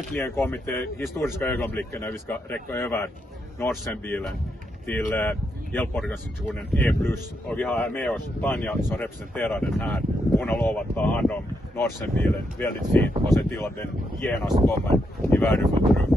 äntligen kommit till historiska ögonblicken när vi ska räcka över Norsenbilen till hjälporganisationen E+. Och vi har här med oss Tanja som representerar den här. Hon har lovat ta hand om Norsenbilen väldigt fint och se till att den genast kommer i värdefullt bruk.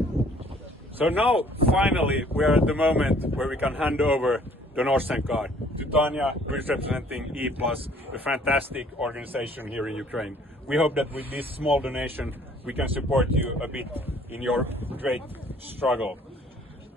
So now, finally, we are at the moment where we can hand over the Norsen card to Tanya, who is representing E+, a fantastic organization here in Ukraine. We hope that with this small donation, we can support you a bit in your great struggle.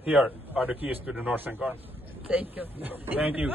Here are the keys to the Norsen card. Thank you. Thank you.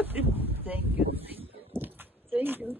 Thank you. Thank you.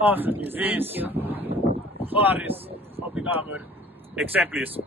Awesome. Thank you. Klaris, op die kamer. Exemplis.